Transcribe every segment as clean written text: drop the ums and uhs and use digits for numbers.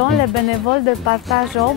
Brandon, les bénévoles de Partage Aube.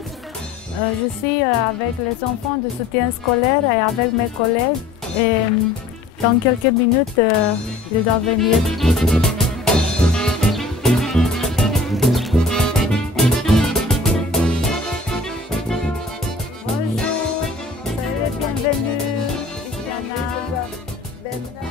Je suis avec les enfants de soutien scolaire et avec mes collègues. Et dans quelques minutes, ils doivent venir. Bonjour, soyez les bienvenus.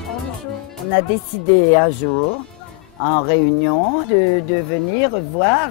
Bonjour. On a décidé un jour, en réunion, de venir voir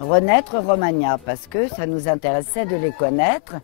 Renaître Romagna parce que ça nous intéressait de les connaître.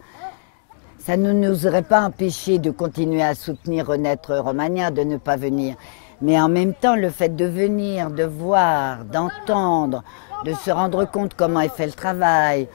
Ça ne nous aurait pas empêché de continuer à soutenir Renaître Romagna, de ne pas venir. Mais en même temps, le fait de venir, de voir, d'entendre, de se rendre compte comment est fait le travail,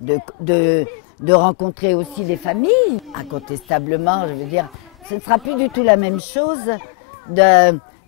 de rencontrer aussi les familles, incontestablement, je veux dire, ce ne sera plus du tout la même chose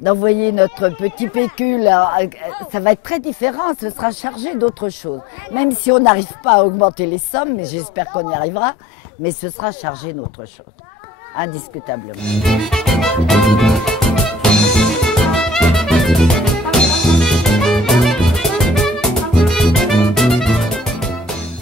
d'envoyer notre petit pécule, ça va être très différent, ce sera chargé d'autre chose. Même si on n'arrive pas à augmenter les sommes, mais j'espère qu'on y arrivera, mais ce sera chargé d'autre chose, indiscutablement.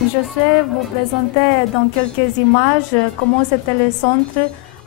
Je sais vous présenter dans quelques images comment c'était le centre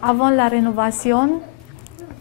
avant la rénovation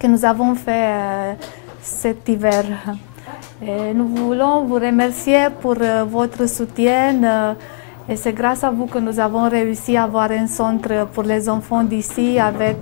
que nous avons fait cet hiver. Et nous voulons vous remercier pour votre soutien et c'est grâce à vous que nous avons réussi à avoir un centre pour les enfants d'ici avec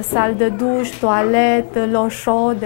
salle de douche, toilette, l'eau chaude.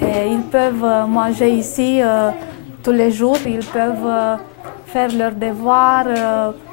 Et ils peuvent manger ici tous les jours, ils peuvent faire leurs devoirs,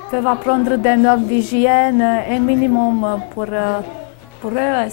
peuvent apprendre des normes d'hygiène, un minimum pour eux,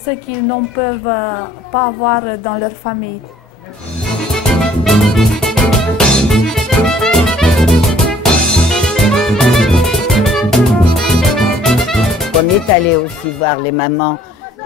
ce qu'ils ne peuvent pas avoir dans leur famille. On est allé aussi voir les mamans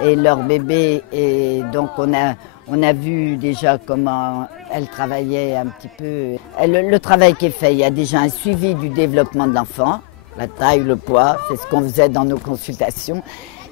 et leurs bébés et donc on a vu déjà comment elles travaillaient un petit peu. Le travail qui est fait, il y a déjà un suivi du développement de l'enfant, la taille, le poids, c'est ce qu'on faisait dans nos consultations.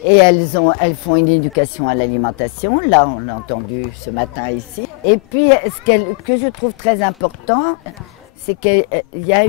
Et elles font une éducation à l'alimentation, là on l'a entendu ce matin ici. Et puis ce que je trouve très important, c'est qu'il y a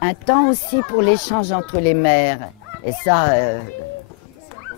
un temps aussi pour l'échange entre les mères. Et ça,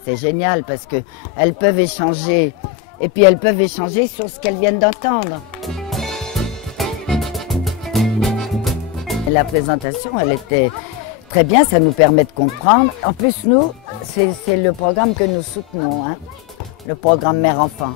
c'est génial parce qu'elles peuvent échanger, et puis elles peuvent échanger sur ce qu'elles viennent d'entendre. La présentation, elle était très bien, ça nous permet de comprendre. En plus, nous, c'est le programme que nous soutenons, hein, le programme Mère-Enfant.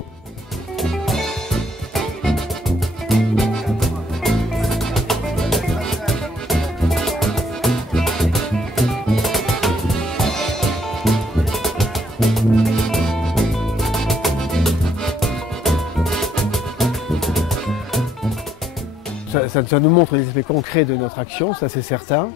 Ça nous montre les effets concrets de notre action, ça c'est certain.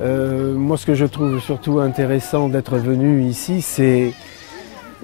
Moi, ce que je trouve surtout intéressant d'être venu ici, c'est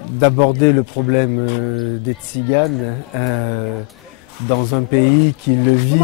d'aborder le problème des tziganes dans un pays qui le vit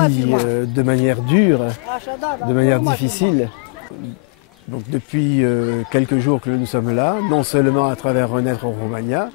de manière dure, de manière difficile. Donc, depuis quelques jours que nous sommes là, non seulement à travers Renaître Romagna,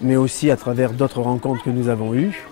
mais aussi à travers d'autres rencontres que nous avons eues,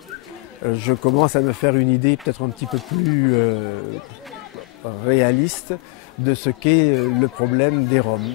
je commence à me faire une idée peut-être un petit peu plus réaliste de ce qu'est le problème des Roms.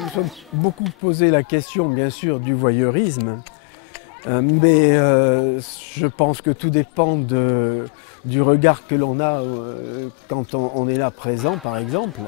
Nous sommes beaucoup posé la question, bien sûr, du voyeurisme, mais je pense que tout dépend du regard que l'on a quand on est là présent, par exemple.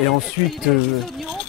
Et ensuite,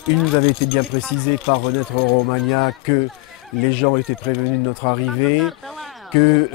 il nous avait été bien précisé par Renaître Romagna que les gens étaient prévenus de notre arrivée, qu'il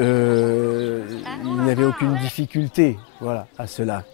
n'y avait aucune difficulté, voilà, à cela.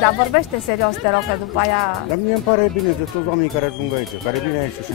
Dar vorbește serios, te rog, că după aia... Dar mie îmi pare bine de toți oamenii care ajung aici, care vin aici și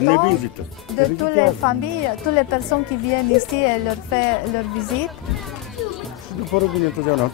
ne vizită. De toutes les familles, toutes les personnes qui viennent ici et leur visite. Și după rog bine întotdeauna.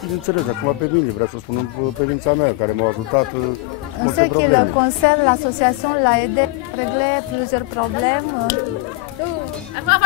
Bineînțeles, acum pe mine, vreau să spun pe viința mea, care m-a ajutat multe probleme. En ce qui le concerne, l'association l'a aidé à régler plusieurs problèmes.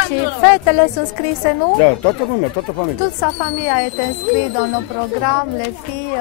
Și fetele sunt scrise, nu? Da, toată lumea, toată familia. Toute sa famille a été inscrite dans nos programmes, les filles,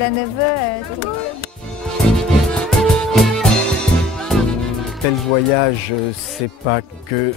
les neveux et tout. tel voyage, c'est pas que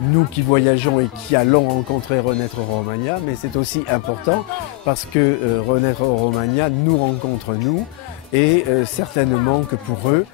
nous qui voyageons et qui allons rencontrer Renaître Romagna, mais c'est aussi important parce que Renaître Romagna nous rencontre nous et certainement que pour eux,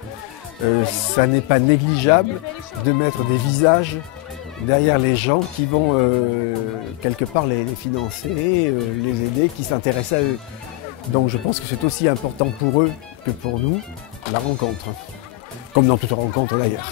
ça n'est pas négligeable de mettre des visages derrière les gens qui vont quelque part les financer, les aider, qui s'intéressent à eux. Donc je pense que c'est aussi important pour eux que pour nous, la rencontre. Comme dans toute rencontre d'ailleurs.